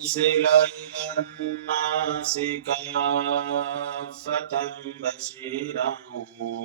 لنرسل إلى الناس كافة بشيرا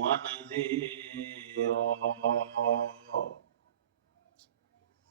ونذيرا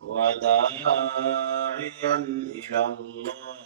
وداعيا إلى الله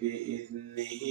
بإذنه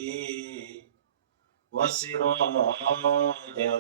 وسراجا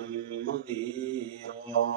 منيرا.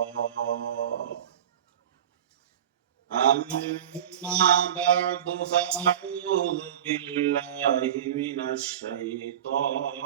أما بعد فأعوذ بالله من الشيطان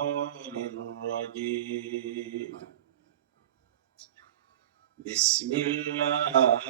الرجيم. بسم الله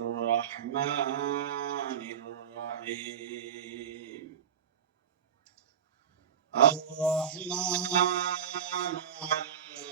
الرحمن الرحيم. الرحمن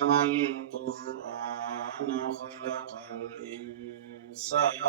علم القرآن خلق الإنسان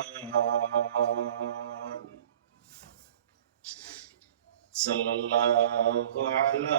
صلى الله على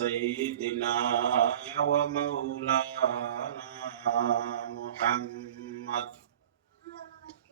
سيدنا ومولانا محمد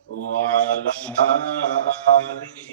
وعلى آله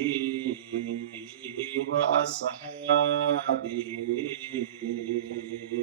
وأصحابه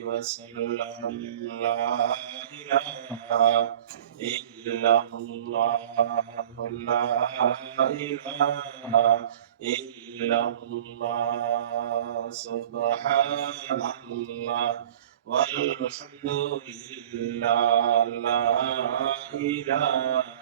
وسلم. لا إله إلا الله لا إله إلا الله سبحان الله والحمد لله لا إله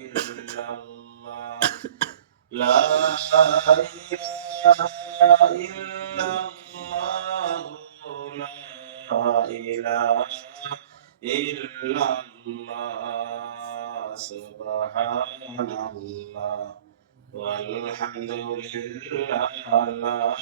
إلا الله لا إله إلا الله لا إله إلا الله سبحان الله والحمد لله لا إله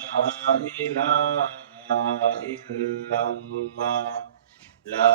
إلا الله لا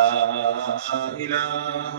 إله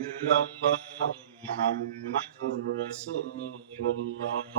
إلا الله محمد رسول الله.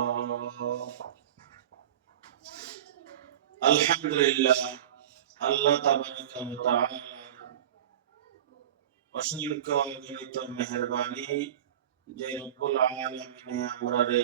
الحمد لله আল্লাহ তাবারাকা ওয়া তাআলা অসংখ্য অগণিত মেহেরবানি যে রব্বুল আলামিন আমরারে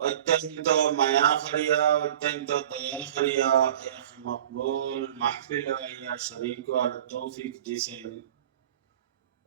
অত্যন্ত মায়া করিয়া অত্যন্ত দয়া করিয়া এক মকবুল মাহফিল আইয়া শরীক আর তৌফিক দিয়েছেন।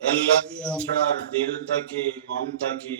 আল্লাহকে আমরা দিল থেকে মন থেকে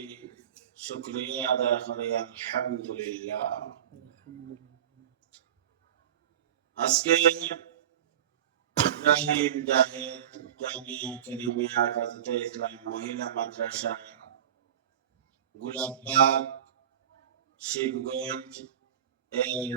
শুকরিয়া আদায় করি আলহামদুলিল্লাহ। আজকে ইব্রাহিম জাহেদ জামিয়া কারিমিয়া কাজী ইসলাম মহিলা মাদ্রাসা গোলাপবাগ শিবগঞ্জ এর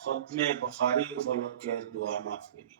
খতমে বুখারী উপলক্ষে দোয়া মাহফিল।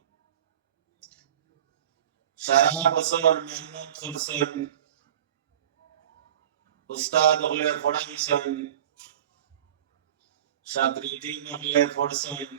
সারা বছর মেহনত করছেন, উস্তাদ হলে পড়াইছেন, ছাত্রী হলে পড়ছেন।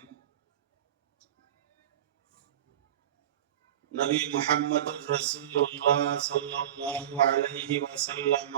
নবী মুহাম্মদুর রাসূলুল্লাহ সাল্লাল্লাহু আলাইহি ওয়াসাল্লাম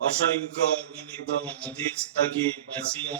অসংখ্য অগণিত হাদিস থেকে বাঁচিয়া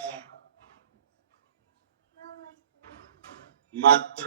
মাত্র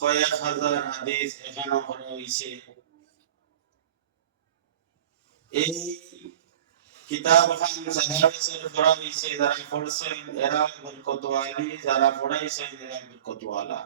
কয়েক হাজার হাদিস এখানে করা হয়েছে। এই কিতাব যারা পড়া হয়েছে, যারা পড়ছেন এরা বরকতওয়ালি, যারা পড়াইছেন এরা বরকতওয়ালা।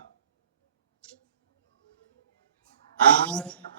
আর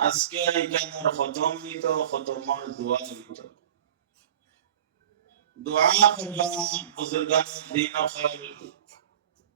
আজকে এখানে খতম হইত, খতমের দোয়া হইত। দোয়া করবা বুজুর্গান দিন হল,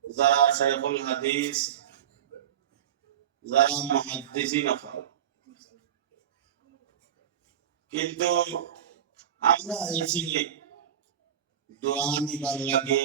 যারা শাইখুল হাদিস, যারা মুহাদ্দিসিন হল। কিন্তু আমরা আইছি দোয়া নিবার লাগে।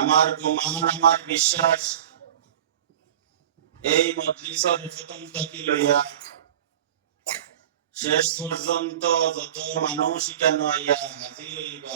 আমার গুমান, আমার বিশ্বাস এই মজলিসের প্রথম থেকে লইয়া শেষ পর্যন্ত যত মানুষ এখানে আইয়া হাজির হইবা,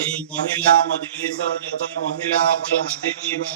এই মহিলা মজলিসের যত মহিলা হল হাজির হইবা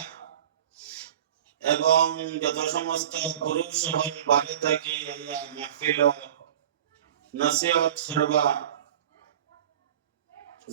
এবং যত সমস্ত পুরুষ হল বাড়ি থেকে আইয়া মাহফিল নসিহত করবা,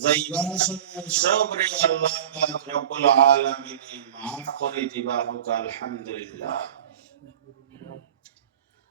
যাইবার সময় সবরে আল্লাহ পাক রব্বুল আলামিন মাফ করে দিবা হোক আলহামদুলিল্লাহ।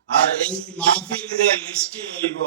আর এই মাহফিলের লিস্টে হইব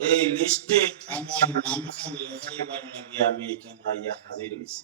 এই লিস্টে আমার নামখান লেখাইবার লাগে আমি এখানে আইয়া হাজির হয়েছি।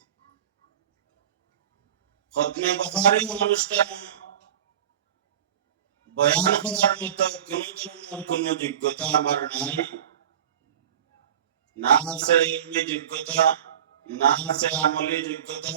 খতমে বুখারী অনুষ্ঠান বয়ান করার মতো কোন ধরনের কোন যোগ্যতা আমার নাই, না আছে ইলমি যোগ্যতা, না আছে আমলি যোগ্যতা,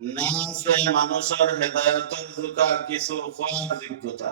না আছে মানুষের হেদায়তের যোগ্যতা কিছু হওয়ার যোগ্যতা।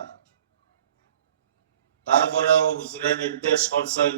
তারপরেও হুজুরে নির্দেশ করছেন,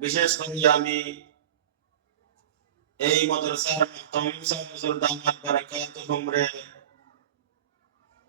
বিশেষ করে আমি এই মাদ্রাসার মুহতামিম সাহেব হুজুর দামাত বারাকাতুহুম রে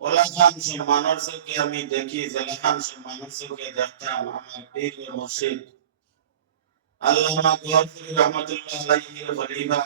ওলাখান সম্মানের চোখে আমি দেখি, জেলাখান সম্মানের চোখে দেখতাম। আমার পীর ও মুর্শিদ আল্লামা গফুরি রহমাতুল্লাহ আলাইহির খলিফা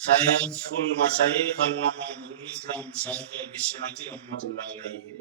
শায়েখ ফুল মাশায়েখ আল্লামা নুরুল ইসলাম শায়েখ বিশ্বনাথী রহমাতুল্লাহ আলাইহি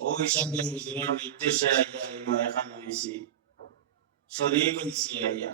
ও হিসাবে হুজুরের নির্দেশে আইয়া এখানে হইছি, শরীক হইছি আইয়া।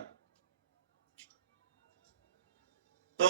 তো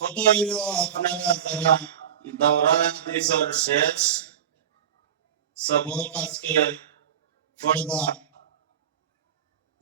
কত হইল আপনারা যারা দাওরা হাদিসের শেষ সবক আজকে পড়বা,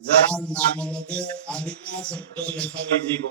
যারা নাম লগে আলিমা শব্দ লেখা হইব,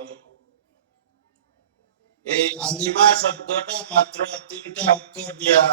এই আলিমা শব্দটা মাত্র 3টা অক্ষর দিয়া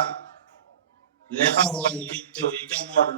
লেখা হয়, কিন্তু এখানের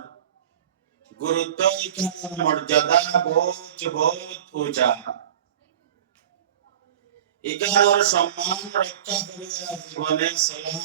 গুরুত্ব, এখানের মর্যাদা বহুত বহুত উঁচা। এখানের সম্মান রক্ষা করিয়া জীবনে চলা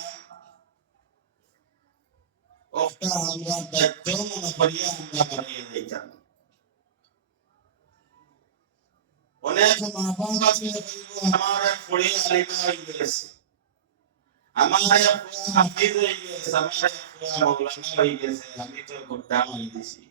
ওটা আমরা দায়িত্ব মনে করিয়া আমরা বানিয়ে দিতাম। অনেক মা বাবা আছে আমার এক পড়ে আলিমা হয়ে গেছে, আমার এক হাফিজ হয়ে গেছে, আমার এক মৌলানা হয়ে গেছে, আমি তো গোড্ডা হয়ে দিছি।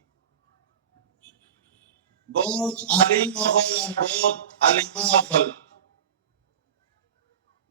বহুত আলিম হল আর বহুত আলিমা হল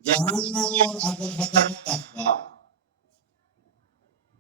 জাহান্নামের আগের কথা তাকবা।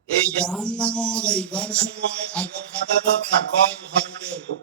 এই জাহান্নামের যাইবার সময় আগের কথাটা তাকবা হলেও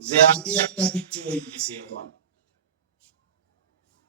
যে আমি একটা কিছু হয়ে গেছি, এখন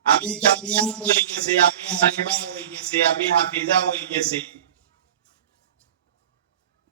আমি কামিয়াব হয়ে গেছি, আমি হালিমা হয়ে গেছি, আমি হাফিজা হয়ে গেছি,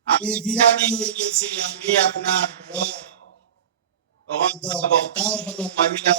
আমি বিরানি হয়ে গেছি, আমি আপনার বড় তখন তো বক্তাও হলো মহিলা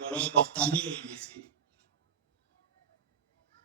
বড় বক্তানি হয়ে গেছি।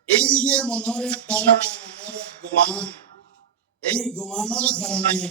এই যে মনের ধারণা, মনের গুমান, এই গুমানের কারণে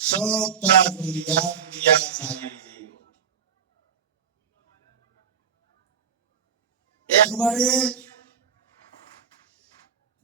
সব কাজ দুনিয়া দুনিয়া চালিয়ে যাইব। একবারে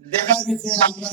দেখা গেছে আমরা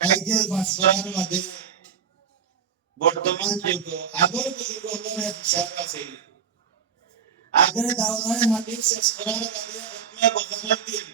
কাইজের বাসরার মধ্যে বর্তমান যুগ আগের যুগের হিসাব আছে। আগের দাওরায় হাদিস শেষ করার বাদে হুকমে বদলার দিন,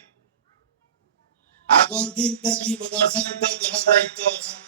আগের দিন থেকে মাদ্রাসায় তো দেখা যাইতো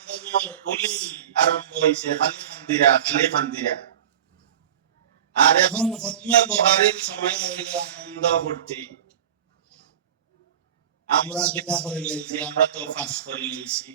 খানদানোর গুলি আরম্ভ হয়েছে, খালি খান্দিরা খালি খান্দিরা। আর এখন হুকমে বুখারীর সময় হইল আনন্দ ফুর্তি, আমরা যেটা করে গেছি আমরা তো ফাঁস করে গেছি।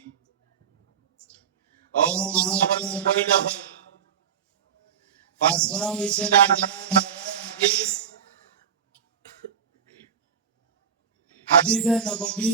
ও মহাভারতের বই না বল ফাঁস করা হয়েছে না, হাদিস হাদিসে নববী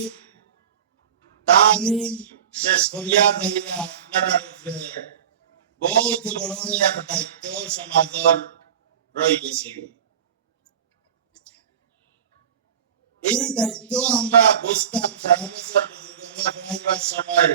তালিম শেষ করিয়া যাইয়া আপনারা বহুত বড় এক দায়িত্ব সমাজের রয়ে গেছে। এই দায়িত্ব আমরা বুঝতাম, সারা বছর পড়াইবার সময়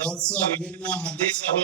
দর্শক বিভিন্ন হাদিস হল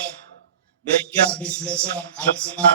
ব্যাখ্যা বিশ্লেষণ আলোচনা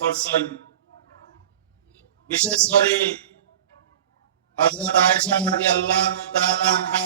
করছেন। বিশেষ করে হযরত আয়েশা রাদিয়াল্লাহু তাআলা আনহা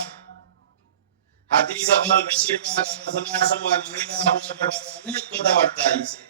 হাদিস হল বেশিরভাগ আলোচনার সময় মহিলাদের ব্যাপারে অনেক কথাবার্তা আছে।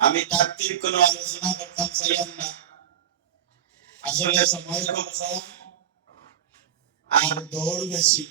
আমি তাত্ত্বিক কোনো আলোচনা করতাম চাইলাম না, আসলে সময় খুব কম আর দৌড় বেশি।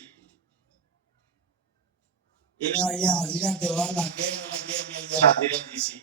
এরা ইয়া হাজিরা দেওয়া লাগে লাগে আমি হাজিরা দিছি।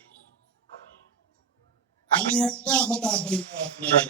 আমি একটা কথা বলবো আপনারা,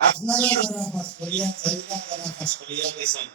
আপনারা যারা পাস করিয়া চাইলা, যারা পাস করিয়া গেছেন,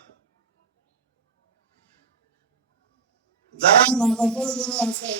যারা মা বাবার যারা আছে,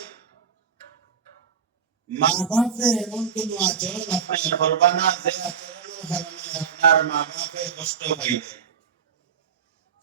মা বাপে এমন কোন আচরণ আপনি করবা না যে আচরণের কারণে আপনার মা বাপে কষ্ট পাইবে।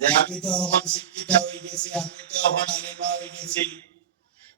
যে আমি তো এখন শিক্ষিত হয়ে গেছি, আমি তো এখন আলেমা হয়ে গেছি,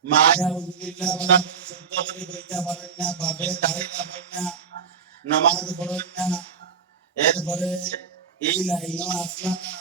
মায়া উজবিল্লাহ বলা করে শুদ্ধ করে বইতে পারেন না, বাপের দাড়ি লাগান না, নামাজ পড়েন না, এরপরে এই লাইনও আসলাম না,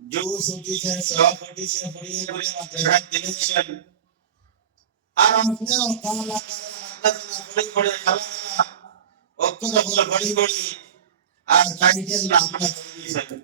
জুস উঠিছে, সব উঠিছে, পড়িয়ে করে মাদ্রাসা দিয়েছেন, আর আপনিও কালা কালা পড়ি পড়ে খালা অক্ষর অক্ষর পড়ি পড়ি আর টাইটেল নাম দিয়েছেন।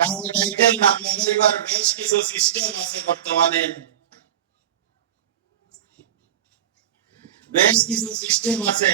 কারণ টাইটেল নাম লাগাইবার বেশ কিছু সিস্টেম আছে বর্তমানে, বেশ কিছু সিস্টেম আছে।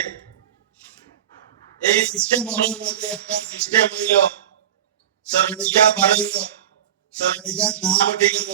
এই সিস্টেম হলোর মধ্যে একটা সিস্টেম হইল সরনিকা বাড়াইল, সরনিকার নাম উঠে গেল,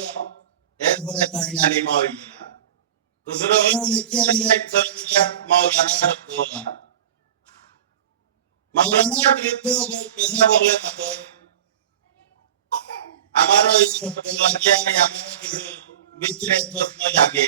এরপরে তাই আলিমা হয়ে গেল। হুজুর হলো লিখিয়া দিলেন সরনিকা মাওলানা রহমাতুল্লাহ। মাওলানার বিরুদ্ধে পেশা বললে কত, আমারও এই শব্দ লাগিয়া নেই, আমারও কিছু বিচ্ছিন্ন প্রশ্ন জাগে।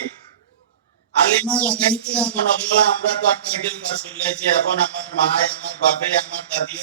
আলিমা লাগাইতে মনে হলো আমরা তো টাইটেল পাস করলেছি, এখন আমার মা, আমার বাপে, আমার দাদি,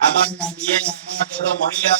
আমার নানিয়ে, আমার যত মহিলা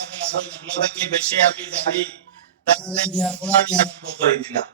থেকে বেশি আমি জানি, তাহলে গিয়া কোরআন আরম্ভ করে দিলাম।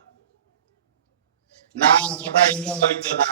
না, কথা এগুলো হইতো না।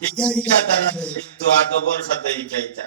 হিকাইটা তারা কিন্তু আদবর সাথে হিকাইটা,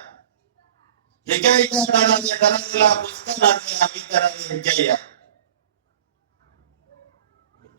হিকাইটা তারা যে তারা দিলা বুঝতে না যে আমি তারা হিকাইয়া,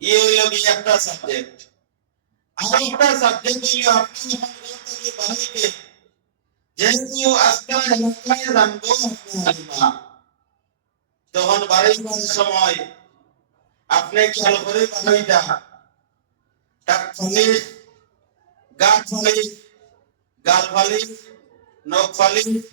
এই হইল গিয়ে একটা সাবজেক্ট। আরেকটা সাবজেক্ট হইল আপনি থেকে বাড়িতে যেহেতু আজকাল এলাকায় জানবো আলিমা, তখন বাড়িবার সময় আপনি খেয়াল করে বাড়িটা টাক ফালিশ, গাছ ফালিশ, গাল ফালিশ, নখ ফালিশ,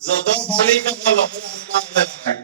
যত ফালিশ সকল আলিমা হয়ে লাগায়।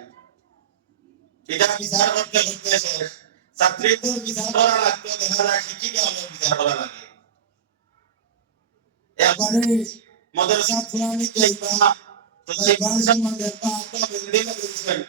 এটা বিচার করতে করতে শেষ। ছাত্রীদের বিচার করা লাগতো, দেখা যায় শিক্ষিকা হলে বিচার করা লাগে। এবারে মাদ্রাসা ফুলানি যাইবা, তো যাইবার সময় দেখবা আপনার মেহেন্দি লাগাইছেন,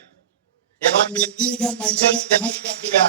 এখন মেহেন্দি কে মানুষের দেখাইতা কিরা,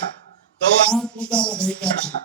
তো আর পূজা লাগাইতা না,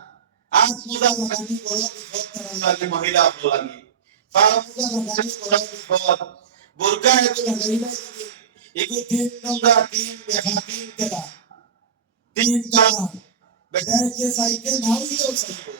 আর পূজা লাগানি বড় বিপদ করার লাগে, মহিলা হল লাগে, পা পূজা লাগানি বড় বিপদ, বোরকা এগুলো লাগাইলে এগুলো 3 নম্বর 3 দেখা 3 কেলা 3 কালা বেটার যে সাইকেল নাও দিও সাইকেল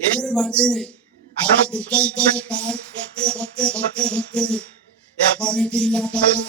এর বাদে আরো বুঝাই করে কাজ করতে করতে করতে করতে এখনই চিল্লা পাল্লা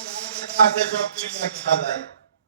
আছে সব কিছু দেখা যায়।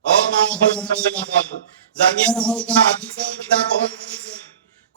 ও মা হল মাসাল জানিয়া হলকা হাদিসের কিতাব হল পড়েছেন,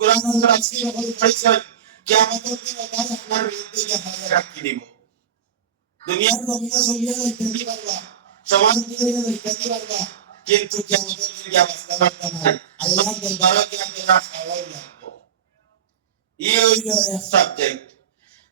কোরআনের তাফসীর হল পড়েছেন, কিয়ামতের দিন আল্লাহ আপনার বিরুদ্ধে জাহাজে রাখি দিব। দুনিয়ার জমিনে চলিয়া যাইতে পারবা, সমাজ দিয়ে যাইতে পারবা, কিন্তু কিয়ামতের দিন কি অবস্থা করতে নাই, আল্লাহর দরবারে কি আমরা খাওয়াই লাগবো। এই হইল এক সাবজেক্ট।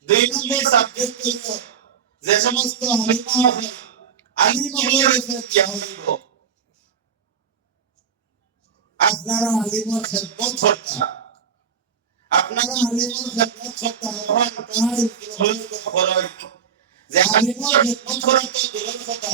2 নম্বর সাবজেক্ট হইল যে সমস্ত আলিমা আছে, আলিমা হয়ে গেছে কি হইব, আপনারা আলিমের খেদমত করতা, আপনারা আলিমের খেদমত করতা, হওয়ার তাহার হইল খবর যে আলিমের খেদমত করা তো দূরের কথা,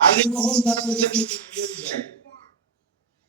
আলিম হল তারা যদি জিম্মি হয়ে যায়,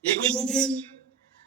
এগুলো যদি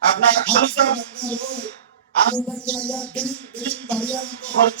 আপনার আলোচনা বন্ধ হয়, আর জায়গা দিন দিন বাড়িয়া করব,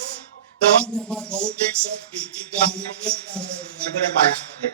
তখন আমার ভৌতিক শক্তি কিন্তু আমি মায়া করে।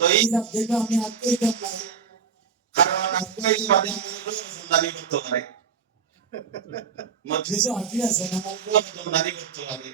তো এই সাবজেক্ট আমি আজকেই করলাম, কারণ আজকে এই বাদে আমাদের সন্ধানী করতে পারে, মজলিসে হাজির আছে না, আমাদের সন্ধানী করতে পারে।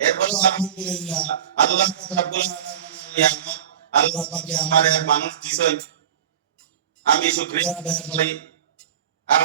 এরপর আলহামদুলিল্লাহ আল্লাহ রাব্বুল আলামিন আল্লাহ পাকে আমার এক মানুষ দিছেন, আমি শুকরিয়া আদায় করি। আর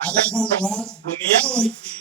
আলাদা নামাজ দুনিয়া হইছে,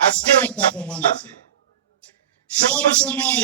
আজকে একটা প্রমাণ আছে, সব সময়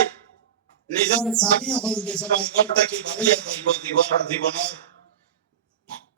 নিজের স্বামী হল যে সময় ঘরটাকে বাড়িয়ে যাইব জীবনের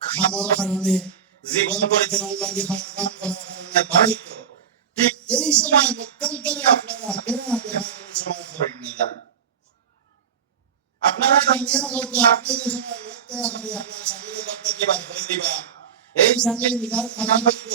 খাবার কারণে, জীবন পরিচালনা লাগে কাম করার কারণে বাড়িত, ঠিক এই সময় মধ্যন্তরে আপনারা সময় করেন না যান, আপনারা জানিয়ে বলতে আপনি যে সময় মধ্যে আপনার স্বামীর ঘরটাকে বার করে দিবা, এই স্বামীর বিধান খারাপ হইব,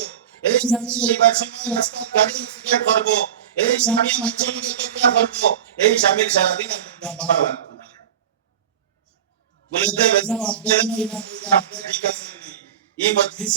এই স্বামী এইবার সময় রাস্তা গাড়ি অ্যাক্সিডেন্ট করবো, এই স্বামী মানুষের টোকরা করবো, এই স্বামীর সারাদিন ভালো লাগতো না, বলতে বেশম আপনার ঠিক আছে এই মজলিস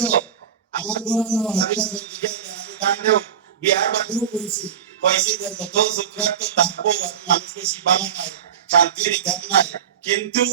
আমার ঘর হাবিলা জিজ্ঞাসা আমি কান্দেও বিয়ার বাদেও কইছি কইছি যে যত সুখরাত তো থাকবো মানুষ বেশি ভালো নাই, শান্তির জ্ঞান নাই, কিন্তু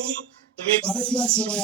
তুমি বাড়াইবার সময়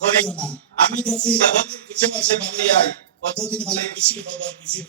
করিও না। আমি দেখছি যতদিন কিছু মাসে বাড়াইয়াই কতদিন খালি খুশির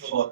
খবর।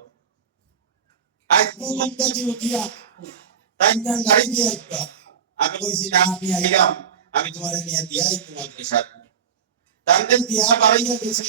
আজ তো ঘন্টাটি উঠিয়া টাইম গাড়ি দিয়ে আসবা। আমি কইছি না আমি আইলাম, আমি তোমার নিয়ে দিয়াই তোমাদের সাথে তাদের দিয়া বাড়াইয়া গেছি।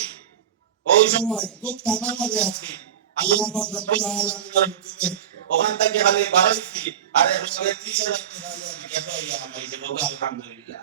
ওই সময় খুব টাকার মাঝে আছি, আল্লাহ পাক রব্বুল আলামিনের হুকুমে ওখান থেকে খালি বাড়াইছি। আর এর সঙ্গে 30,000 টাকা গেছে আমার যে বলবো আলহামদুলিল্লাহ।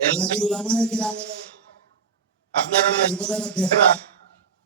এর লাগি উলামায়ে কিরাম আপনারা ইবাদত দেখরা,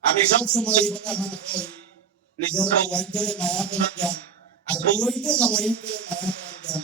আমি সব সময় ইবাদত করি নিজের ওয়াইফের মায়া করার দেন আর বউইতে জামাইতে মায়া করার দেন।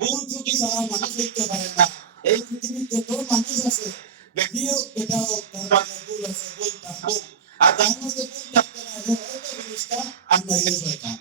বউ যদি সারা মানুষ হইতে পারে না, এই পৃথিবীতে যত মানুষ আছে বেটিও বেটাও তার মাঝে ভুল আছে, ভুল তার ভুল। আর তার মধ্যে ভুল থাকতে না হলে ওই জিনিসটা আমরা ইয়ে শয়তান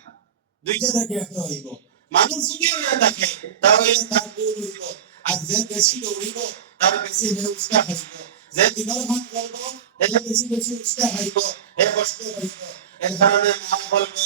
দুইটা থেকে একটা হইব। মানুষ যদি হইয়া থাকে তাহলে তার ভুল হইব। আর যে বেশি দৌড়িব তার বেশি উৎসাহ হইব, যে দিনের ভাগ করবো এলে বেশি বেশি উৎসাহ হইব, এ কষ্ট হইব। এর কারণে মা বলবে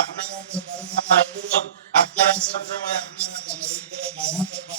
আপনারা আমার অনুরোধ, আপনারা সবসময় আপনারা জামাইদের মায়া করবা।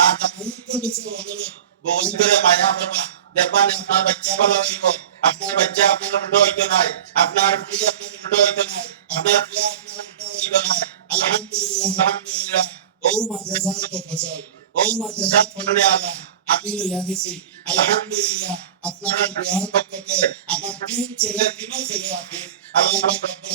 আর জামাইদের বেশি অনুরোধ বউদের মায়া করবা। দেখবেন আপনার বাচ্চা ভালো হইব, আপনার বাচ্চা আপনার উল্টো হইতো নাই, আপনার প্রিয় আপনার উল্টো হইতো নাই, আপনার প্রিয় আপনার উল্টো হইতো নাই। আলহামদুলিল্লাহ আলহামদুলিল্লাহ। ও মাদ্রাসা তো ফসল, ও মাদ্রাসা পড়লে আলা আমি লইয়া গেছি। আলহামদুলিল্লাহ আপনারা দোয়ার পক্ষে আমার তিন ছেলে, তিনও ছেলে হাফেজ। আল্লাহ পাক রব্বুল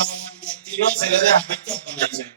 আলামিন তিনও ছেলেদের হাফেজ বানাইছেন।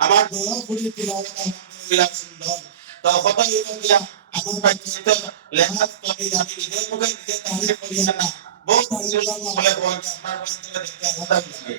আমার দোয়া পড়ি তিলাওয়াত আলহামদুলিল্লাহ সুন্দর। তো কত ইয়া আমার বাচ্চা তো লেহাজ কবি আমি নিজের মুখে নিজে তারিফ করি না, বহুত আল্লাহ বলে বলেন আপনার বাচ্চাকে দেখতে আলাদা লাগে।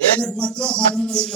এর মাত্র কারণ হইল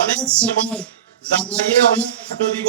অনেক সময় জামাইয়ে অনেক কষ্ট দিব,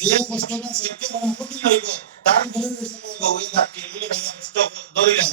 যে কষ্টটা সহ্য করা কঠিন হইব তার ঘরের সময় বউয়ে তার কিলমিলে কষ্ট ধরিলেন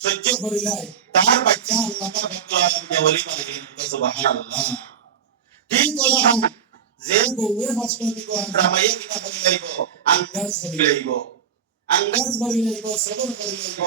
সহ্য করিলাই, তার বাচ্চা আল্লাহ পাক রব্বুল আলামিন ওলি বানাইলেন। সুবহানাল্লাহ। ঠিক বললাম যে বউয়ে কষ্ট দিব আর জামাইয়ে কিনা করি লাইব, আঙ্গাজ করি লাইব, আঙ্গাজ করি লাইব, সবর করি লাইব।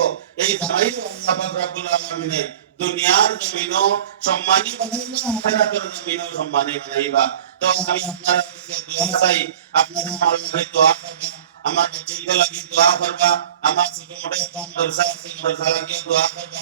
এই জামাই আল্লাহ পাক রব্বুল আলামিন দুনিয়ার জমিনও সম্মানী বানাইবা, আখিরাতের জমিনও সম্মানী বানাইবা। তো আমি আপনার কাছে দোয়া চাই, আপনারা আমার লাগে দোয়া করবেন, আমার বাচ্চাদের লাগে দোয়া করবা, আমার ছোট মোটো একটা মাদ্রাসা আছে মাদ্রাসা লাগে দোয়া করবা।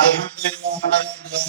আলহামদুলিল্লাহ আপনার দোয়া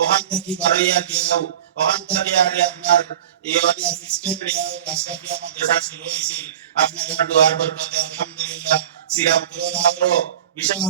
ওখান থেকে বাড়াইয়া গেলেও ওখান থেকে আর আপনার ইউনিয়া সিস্টেম নিয়ে রাষ্ট্রীয় মাদ্রাসা শুরু হয়েছে আপনার দোয়ার বরকতে। আলহামদুলিল্লাহ শ্রীরামপুর হাওড় বিশাল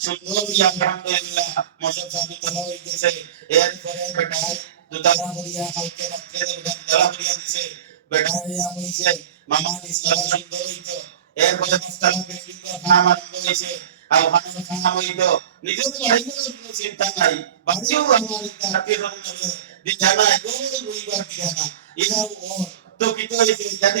সুন্দর আলহামদুলিল্লাহ মসজিদ চালু করা হয়ে গেছে। এরপরে বেটায় দুতলা করিয়া কালকে রাত্রে দুতলা করিয়া দিছে, বেটায় হইছে মামা ইসলাম সুন্দর হইতো। এরপরে পাঁচতলা বিল্ডিং এর কাম আরম্ভ হয়েছে, আর ওখানে কাম হইতো। নিজের বাড়ির কোনো চিন্তা নাই, বাড়িও আমার আত্মীয় স্বজন দিতা নাই, কোনো রবিবার দিয়া না এরা ও তো কিতো হইছে যাতে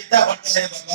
কিতা করতে হয় বাবা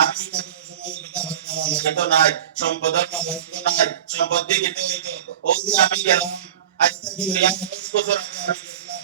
আমি কিতা সময় কিতা করতে না নাই সম্পদের না নাই সম্পত্তি কিতো হইতো। ওই যে আমি গেলাম আজ থেকে 21 বছর আগে আমি গেছিলাম,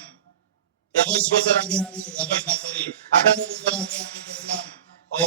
21 বছর আগে আমি 21 না সরি 18 বছর আগে আমি গেছিলাম ও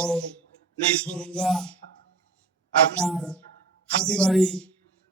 নিজপুরগা আপনার হাতিবাড়ি।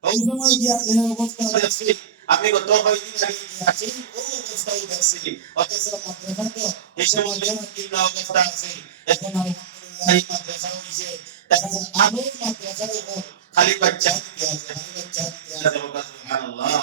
ওই সময় গিয়া যে অবস্থা দেখছি আমি গত কয়েকদিন আগে গিয়েছি ওই অবস্থায় দেখছি। অথচ মাদ্রাসা তো এই সময় বিভিন্ন অবস্থা আছে। এখন আলহামদুলিল্লাহ এই মাদ্রাসা হয়েছে, তারা আরো মাদ্রাসার উপর খালি বাচ্চা দিতে আছে, খালি বাচ্চা দিতে আছে। সুবহানাল্লাহ।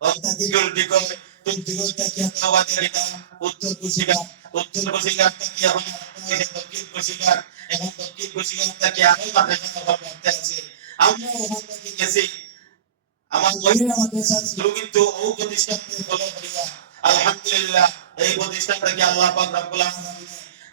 অন্তাকি গলতি করে তুলতি গলতা কি আওয়াজে এটা উত্তর কুশিঘাট, উত্তর কুশিঘাট থেকে এখন দক্ষিণ কুশিঘাট, এখন দক্ষিণ কুশিঘাট থেকে আরো মাদ্রাসা করতে আছে। আমরা ওখান থেকে গেছি আমার মহিলা মাদ্রাসার শুরু কিন্তু ও প্রতিষ্ঠান থেকে ফলো করিয়া আলহামদুলিল্লাহ এই প্রতিষ্ঠান থেকে আল্লাহ পাক রব্বুল আলামিন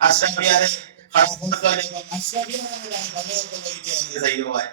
আশরাফিয়ারে খারাপ করে এবং আশরাফিয়ারে ভালো করে দিতে চাইলো হয়।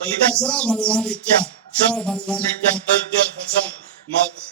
তো এটা সব আল্লাহর ইচ্ছা, সব আল্লাহর ইচ্ছা। ধৈর্য ফসল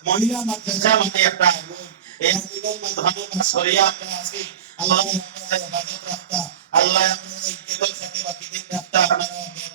মহিলা মাদ্রাসা মানে একটা আগুন, এই আগুনের মাধ্যমে কাজ করিয়া আমরা আছি। আল্লাহ আমাদের হেফাজত রাখতা, আল্লাহ আমাদের ইজ্জতের সাথে বাকিদের রাখতা, আপনারা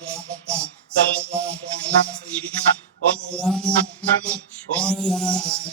দোয়া করতা। সাল্লাল্লাহু আলা সাইয়্যিদিনা ওয়া মাওলানা মুহাম্মদ ওয়া আলা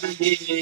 আলিহি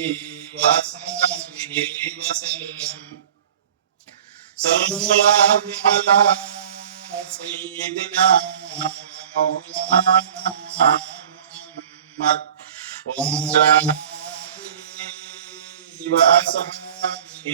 ওয়া আসহাবিহি ওয়া সাল্লাম। সাল্লাল্লাহু আলা সাইয়্যিদিনা مولانا محمد وعلى آله وأصحابه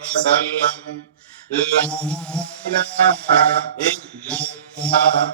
وسلم لا إله إلا الله لا إله إلا الله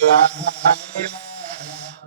لا إله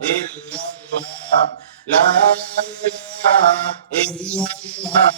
إلا الله لا إله إلا الله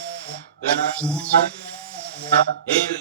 لا إله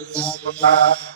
إلا الله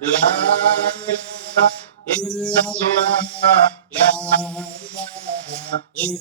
لا إله إلا الله لا إله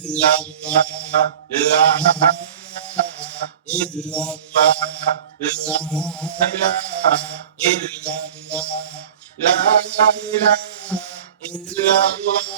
إلا الله لا إلا الله لا إله إلا الله لا إله إلا الله لا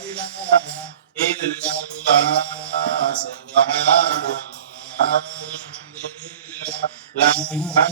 إله إلا الله سبحان الله الحمد لله لا إله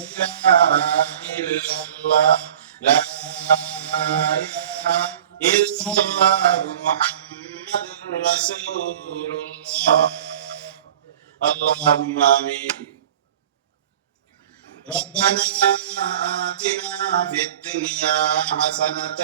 إلا الله لا إله إلا الله محمد رسول الله اللهم آمين ربنا آتنا في الدنيا حسنة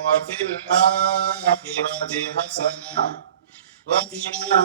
وفي الآخرة حسنة وقنا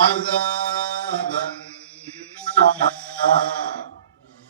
عذاب النار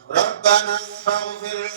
ربنا فاغفر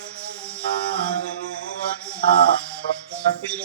لنا ذنوبنا وكفر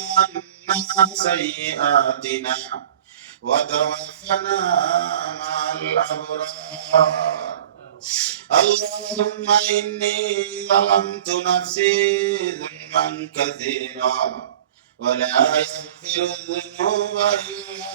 عنا سيئاتنا وتوفنا مع الأبرار اللهم إني ظلمت نفسي ظلما كثيرا ولا يغفر الذنوب إلا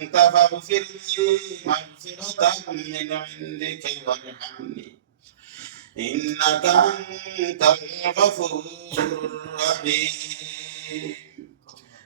أنت فاغفر لي مغفرة من عندك وارحمني إنك أنت الغفور الرحيم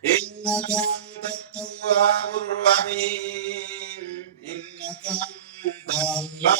إنك أنت التواب الرحيم إنك أنت الله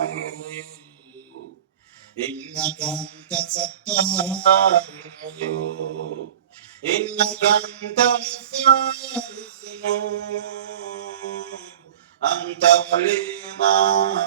الغيوب إنك أنت ستار العيوب إنك أنت غفار الذنوب أنت ولينا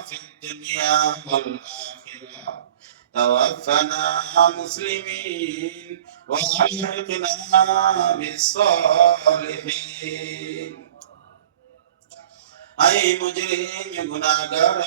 في الدنيا والآخرة توفنا مسلمين وألحقنا بالصالحين أي مجرم गुनाहगार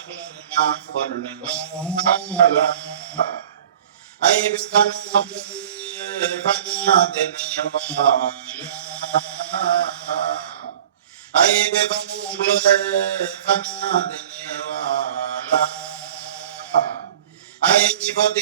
माफ करने वाला أي बिस्ताना फना देने वाला أي बेफना फना देने वाला أي विपत्ति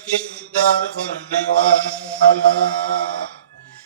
के उद्धार करने वाला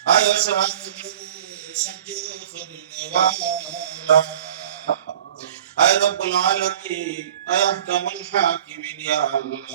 أي سجل करने वाला أي رب العالمين أي أحكم الحاكمين يا الله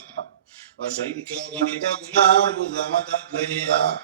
وشئنك ونتقنا بزمتك ليا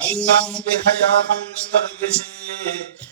الله بحياة خنصر بشي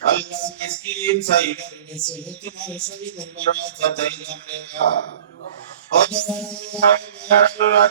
الله مسكين سيد بشي تمر سيد المرافة إلى الله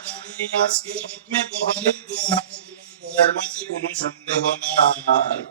জানি আজকে হুকমে বুখারীর দোয়ার মাঝে কোনো সন্দেহ নাই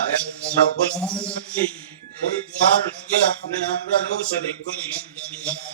আয় আল্লাহ রব্বুল আলামিন এই দোয়ার লগে আপনি আমরা রো শরীক করিলেন জানি আল্লাহ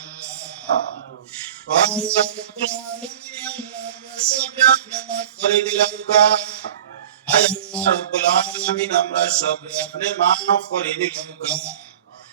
আল্লাহ রব্বুল আলামিন আল্লাহ সব আপনি মাফ করে দিলেন কা আয় আল্লাহ রব্বুল আলামিন আমরা সব আপনি মাফ করে দিলেন কা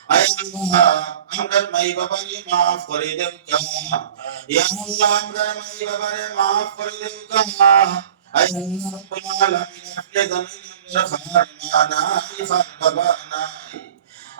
আয় আল্লাহ আমরা মাই বাবাকে মাফ করে দেন কা ইয়া আল্লাহ আমরা মাই বাবারে মাফ করে দেন কা আয় আল্লাহ রব্বুল আলামিন আপনি জানেন আমরা খাবার মানা ইফাত বাবা নাই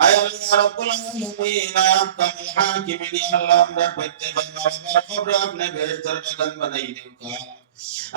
আয় আল্লাহ রব্বুল আলামিন আহকামুল হাকিমিন ইয়া আল্লাহ আমরা প্রত্যেকবার বাবার কবর আপনি বেহতর বাগান বানাই দেন কা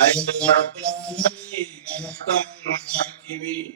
আয় আল্লাহ রব্বুল আলামিন আহকামুল হাকিমিন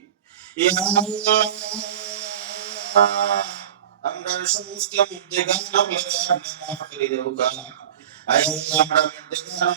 ইয়া আল্লাহ আমরা সমস্ত মুদ্দেগান মাফ করে দেও কা আয় আল্লাহ আমরা মুদ্দেগান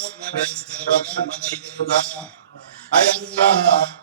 আপনি বেহতর বাগান বানাই দেও কা আয় আল্লাহ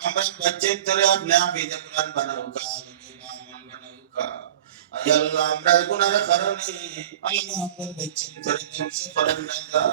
আমরা বচ্চে তরে আপনি হাফিজ কুরআন বানাও কা ইমাম বানাও কা আয় আল্লাহ আমরা গুনার কারণে আল্লাহ আমরা বচ্চে তরে ধ্বংস করেন না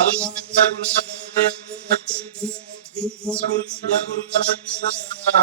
আল্লাহ আমরা গুনার কারণে বচ্চে তরে গুরু করেন না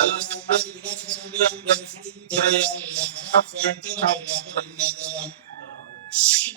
আল্লাহ আমরা গুনার কারণে আমরা ফুল তরে আল্লাহ ফান্তে আল্লাহ করেন না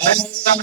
আয় আল্লাহ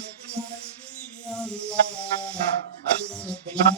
আল্লাহ আল্লাহ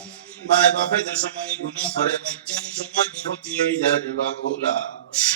মায় বাপের সময় গুনাহ করে বাচ্চার সময় বিপত্তি হয়ে যায় রে বাবুলা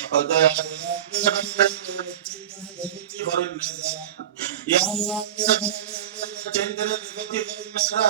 খোদা করুন না ইয়া আল্লাহ চন্দ্র বিপত্তি করুন না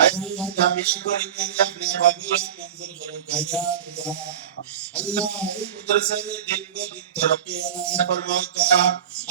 আয় আল্লাহ আমি করি আপনি বাবুলা মঞ্জুর করুন ইয়া আল্লাহ উধর से दिन ब दिन तरक्की फरमाता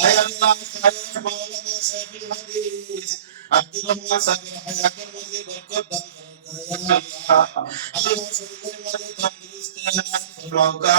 आय अल्लाह साहिब मौलाना साहिब हदीस अब्दुल रहमान साहिब हयात मजे बरकत दान फरमाया अल्लाह शरीर मजे तंदुरुस्त फरमाओगा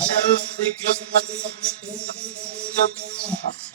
आय अल्लाह जिक्र मजे अपने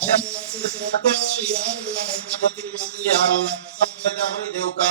आय अल्लाह से सरको या अल्लाह मदद मजे या अल्लाह पैदा हो देओगा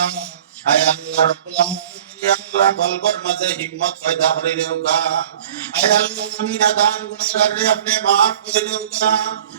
आय अल्लाह रब्बुल आलमीन या अल्लाह बलबर मजे हिम्मत पैदा हो देओगा आय अल्लाह अमीन दान गुनाहगार रे अपने माफ कर देओगा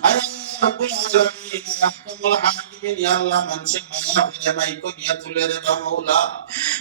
आय रब्बुल आलमीन रहमतुल हाकिमीन या अल्लाह मनसे माफ करे माई को निया तुले रे मौला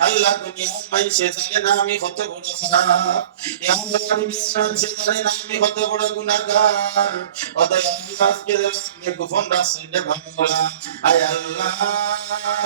अल्लाह दुनिया में से जाने नामी কত বড় খারাপ या अल्लाह दुनिया में से जाने नामी কত বড় গুনাহগার অতএব আল্লাহ আজকে আপনি গোপন রাখছেন রে মৌলা আয় আল্লাহ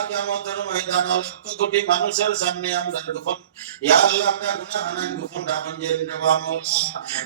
কিয়ামতের ময়দানে লক্ষ কোটি মানুষের সামনে আমরা গোপন ইয়া আল্লাহ আমরা গুনাহ হানান গোপন রাখুন যে রে মৌলা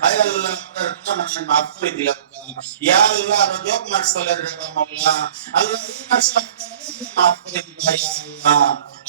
আয় আল্লাহ আমরা গুনাহ হানান maaf করে দিলাম ইয়া আল্লাহ রজব মাস চলে রে মৌলা আল্লাহ এই মাস maaf করে দিবা ইয়া আল্লাহ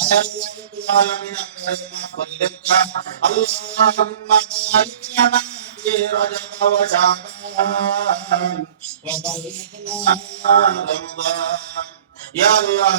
আয় আল্লাহ রব্বুল আলামিন আমরা maaf করে দেবা আল্লাহুম্মা বারিক লানা ফি রজব ওয়া শাবান ওয়া বাল্লিগনা রমজান या अल्लाह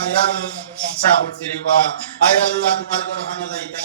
साहब सिरवा आय अल्लाह तुम्हार घर खाना जाइता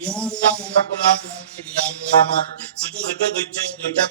या अल्लाह रब्बुल आलमीन या अल्लाह मार छोटो छोटो दुच्चा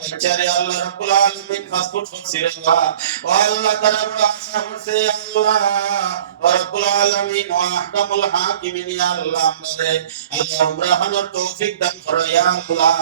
बच्चा रे अल्लाह रब्बुल आलमीन फास्ट फूड सिरवा ओ अल्लाह ताला आशा करसे अल्लाह ও রব্বুল আলামিন ও আহকামুল হাকিমিন ইয়া আল্লাহ আমাদের আল্লাহ উমরা হওয়ার তৌফিক দান করো ইয়া আল্লাহ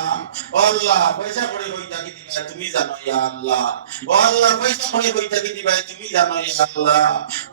ও আল্লাহ পয়সা করে কইতা কি দিবা তুমি জানো ইয়া আল্লাহ ও আল্লাহ পয়সা করে কইতা কি দিবা তুমি জানো ইয়া আল্লাহ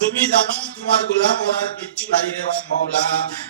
তুমি জানো তোমার গোলাম ওর কিছু নাই রে মাওলা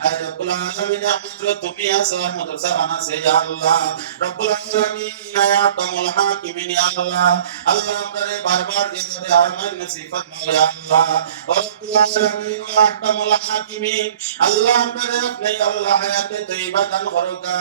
আর রব্বুল আলামিন মাত্র তুমি আছো মাদ্রাসা বানাছে ইয়া আল্লাহ রব্বুল আলামিন ইয়া আহকামুল হাকিমিন ইয়া আল্লাহ আল্লাহ আমাদের বারবার দিতে আরমান নসিব ফরমাও ইয়া আল্লাহ ও রব্বুল আলামিন ওয়া আহকামুল হাকিমিন আল্লাহ আমাদের আপনি আল্লাহ হায়াতে তয়্যিবা দান করুকা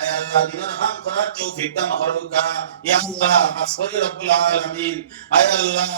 আয় আল্লাহ দিনের কাম করার তৌফিক দান করুকা ইয়া আল্লাহ আসরি রব্বুল আলামিন আয় আল্লাহ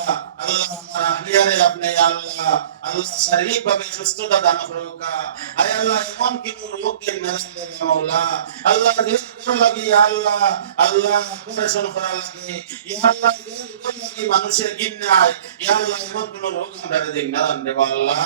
আল্লাহ আমার আহলিয়ারে আপনি আল্লাহ আল্লাহ শারীরিকভাবে সুস্থতা দান করুকা আয় আল্লাহ এমন কিছু রোগ দেন না মাওলা আল্লাহ দিন লাগি আল্লাহ আল্লাহ অপারেশন করা লাগে ইয়া আল্লাহ দিন লাগি মানুষের গিন নাই ইয়া আল্লাহ এমন কোন রোগ আমরা দেন না রে আল্লাহ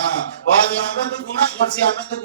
ও আল্লাহ আমরা তো গুনাহ করছি আমরা তো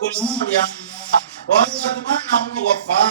গোলাম ইয়া আল্লাহ ও আল্লাহ তোমার নাম গফফার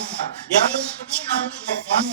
ইয়া আল্লাহ তোমার নাম গফফার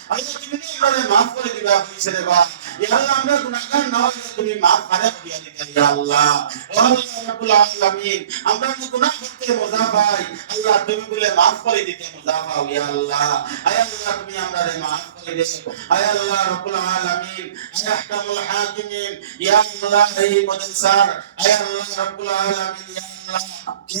আল্লাহ তুমি আমাদের maaf করে দিবা হইছে রে বা ইয়া আল্লাহ আমরা গুনাহগার না হলে তুমি maaf করে দিয়া দিতে ইয়া আল্লাহ ও আল্লাহ রাব্বুল আলামিন আমরা তো গুনাহ করতে মজা পাই আল্লাহ তুমি বলে maaf করে দিতে মজা পাও ইয়া আল্লাহ আয় আল্লাহ তুমি আমাদের maaf করে দিও আয় আল্লাহ রাব্বুল আলামিন আয় আহকামুল হাকিমিন ইয়া আল্লাহ এই মাদ্রাসার আয় আল্লাহ রাব্বুল আলামিন ইয়া আল্লাহ যে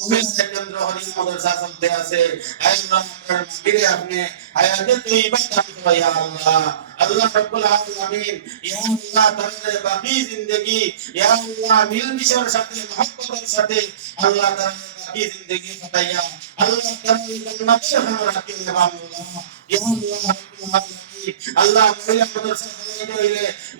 মহিলা কেন্দ্র হরি মাদ্রাসা চলতে আছে আয় আল্লাহ আপনার ফিরে আপনি হায়াতে তয়্যিবা দান করো ইয়া আল্লাহ আল্লাহ রাব্বুল আলামিন ইয়া আল্লাহ তাদের বাকি জিন্দেগি ইয়া আল্লাহ মিলমিশের সাথে মহব্বতের সাথে আল্লাহ তাদের বাকি জিন্দেগি কাটাইয়া আল্লাহ তাদের জান্নাতে রাখিয়ে দেবা আল্লাহ ইয়া আল্লাহ রাব্বুল আলামিন আল্লাহ মহিলা মাদ্রাসা চালাইতে হইলে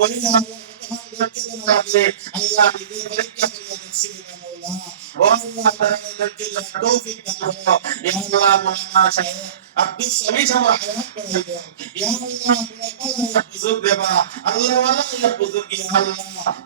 মহিলা আল্লাহ নিজে পরীক্ষা করে দিচ্ছি আল্লাহ ও আল্লাহ তাদেরকে তৌফিক দান করো ইয়া আল্লাহ মাওলানা সাহেব আব্দুল সামিদ আমার হায়াত বাড়াই দাও ইয়া আল্লাহ তোমার বুজুর্গ দেবা আল্লাহ ওয়ালা ইয়া বুজুর্গ ইয়া আল্লাহ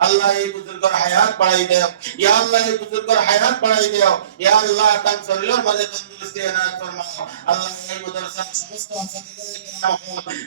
আল্লাহ এই বুজুর্গের হায়াত বাড়াই দাও ইয়া আল্লাহ এই বুজুর্গের হায়াত বাড়াই দাও ইয়া আল্লাহ তার শরীরের মাঝে তন্দুরুস্তি এনায়েত ফরমাও আল্লাহ এই মাদ্রাসার সমস্ত ছাত্রদের কিরাম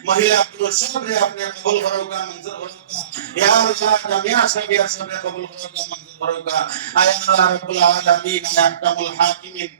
মহিলা পুরুষ সবরে আপনি কবুল করোগা মঞ্জুর করোগা ইয়া আল্লাহ জামিয়া সাবিয়া সবরে কবুল করোগা মঞ্জুর করোগা আয় আল্লাহ রাব্বুল আলামিন ইয়া আহকামুল হাকিমিন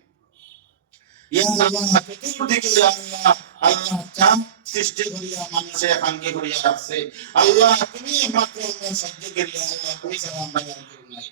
ইয়া আল্লাহ চতুর্দিকে ইয়া আল্লাহ আল্লাহ চাঁদ সৃষ্টি করিয়া মানুষে হাঙ্গে করিয়া রাখছে আল্লাহ তুমি মাত্র আমরা সহ্য করি আল্লাহ তুমি ছাড়া আমরা আর কেউ নাই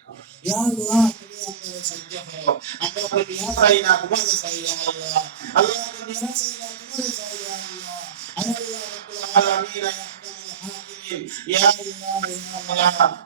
ইয়া আল্লাহ তুমি আমাদের সহ্য করো আমরা দুনিয়া চাই না তোমার চাই ইয়া আল্লাহ আল্লাহ দুনিয়া চাই না তোমার চাই ইয়া আল্লাহ আল্লাহ রাব্বুল আলামিন ইয়া আহকামুল হাকিমিন ইয়া আল্লাহ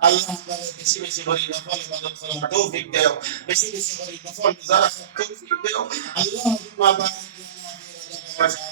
আল্লাহ আমাদের বেশি বেশি করে নফল ইবাদত করার তৌফিক দাও, বেশি বেশি করে নফল গুজারা করার তৌফিক দাও। আল্লাহুম্মা বারিক লানা ফি রাজাব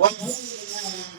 ওয়া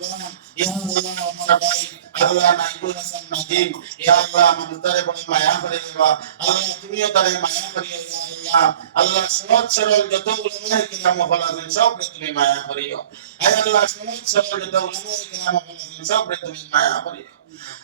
শাবান ইয়া আল্লাহ আমার ভাই আল্লাহ নাইবুল হাসান নাদিম, ইয়া আল্লাহ আমাদের তারে বড় মায়া করে দেবা, আল্লাহ তুমিও তারে মায়া করিও ইয়া আল্লাহ। আল্লাহ সহজ সরল যত উলামায়ে কিরাম হল আছেন সবরে তুমি মায়া করিও, আয় আল্লাহ সহজ সরল যত উলামায়ে কিরাম হল আছেন সবরে তুমি মায়া করিও।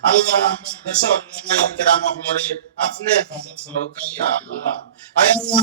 আল্লাহ আমাদের দেশের উলামায়ে কিরাম হলরে আপনি হেফাজত করো ইয়া আল্লাহ। আয় আল্লাহ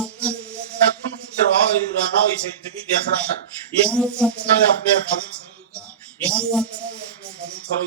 আপনারা কোন ফির হয় উলামা হইছে তুমি দেখরা ইয়া আল্লাহ তাআলা আপনি হেফাজত করো ইয়া আল্লাহ তাআলা আপনি হেফাজত করো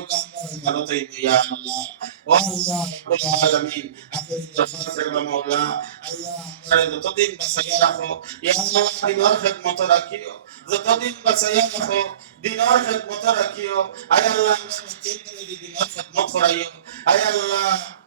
হেফাজত ইয়া আল্লাহ। ওয়া আল্লাহ রাব্বুল আলামিন আখির দরখাস্ত করলাম মাওলা, আল্লাহ আমাদের যতদিন বাঁচাইয়া রাখো ইয়া আল্লাহ দিনের খিদমত রাখিও, যতদিন বাঁচাইয়া রাখো দিনের খিদমত রাখিও, আয় আল্লাহ আমাদের বাচ্চাদের দিনের খিদমত করাইও, আয় আল্লাহ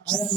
আমাদের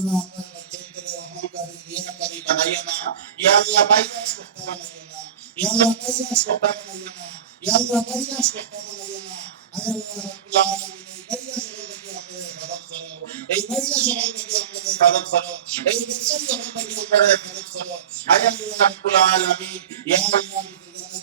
বাচ্চাদের অহংকারী রিয়াকারী বানাইও না, ইয়া আল্লাহ বাইয়াস করতে বানাইও না, ইয়া আল্লাহ বাইয়াস করতে বানাইও না, ইয়া আল্লাহ বাইয়াস করতে বানাইও না। আয় আল্লাহ রাব্বুল আলামিন এই বাইয়াস থেকে আমাদের হেফাজত করো, এই বাইয়াস থেকে আমাদের হেফাজত করো, এই বেশি থেকে আমাদের হেফাজত করো। আয় আল্লাহ রাব্বুল আলামিন ইয়া আল্লাহ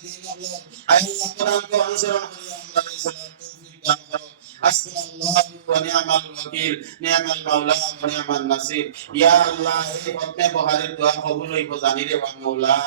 দিন আল্লাহ আয় আল্লাহ কোরআন কে অনুসরণ করি আমরা ইসলাম তৌফিক দান করো। হাসবুনাল্লাহু ওয়া নি'মাল ওয়াকিল, নি'মাল মাওলা ওয়া নি'মান নাসির। ইয়া আল্লাহ এই খতমে বহারির দোয়া কবুল হইব জানি রে মাওলা।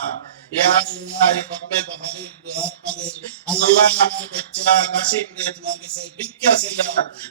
ইয়া আল্লাহ এই খতমে বহারির দোয়া পাবে আল্লাহ আমার বাচ্চা কাশিম রে তোমার কাছে ভিক্ষা চাইয়া,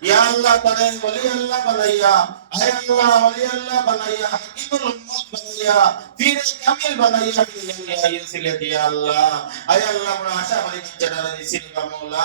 ইয়া আল্লাহ তারে ওলি আল্লাহ বানাইয়া, আয় আল্লাহ ওলি আল্লাহ বানাইয়া, হাকিমুল উম্মত বানাইয়া, পীরে কামিল বানাইয়া ফিরিয়া আইছিল ইয়া আল্লাহ। আয় আল্লাহ আমরা আশা করি বাচ্চাটা দিছিল মাওলা,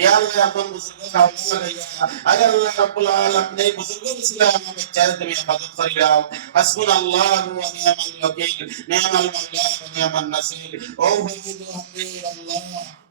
ইয়া আল্লাহ এখন বুজুর্গ কাউকে লাগাইয়া, আয় আল্লাহ রাব্বুল আলামিন এই বুজুর্গ ইসলাম আমার বাচ্চাদের তুমি হেফাজত করি দাও। হাসবুনাল্লাহু ওয়া নি'মাল ওয়াকিল, নি'মাল মাওলা ওয়া নি'মান নাসির। ও হুজুর আল্লাহ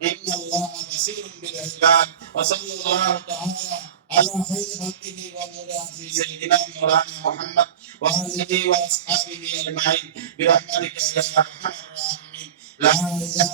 ইন্নাল্লাহ বাসীরুম বিল ইবাদ ওয়া সাল্লাল্লাহু তাআলা على خير خلقه ومولانا سيدنا مولانا محمد وآله وأصحابه أجمعين برحمتك يا أرحم الراحمين. لا إله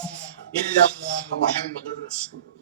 إلا الله محمد رسول الله.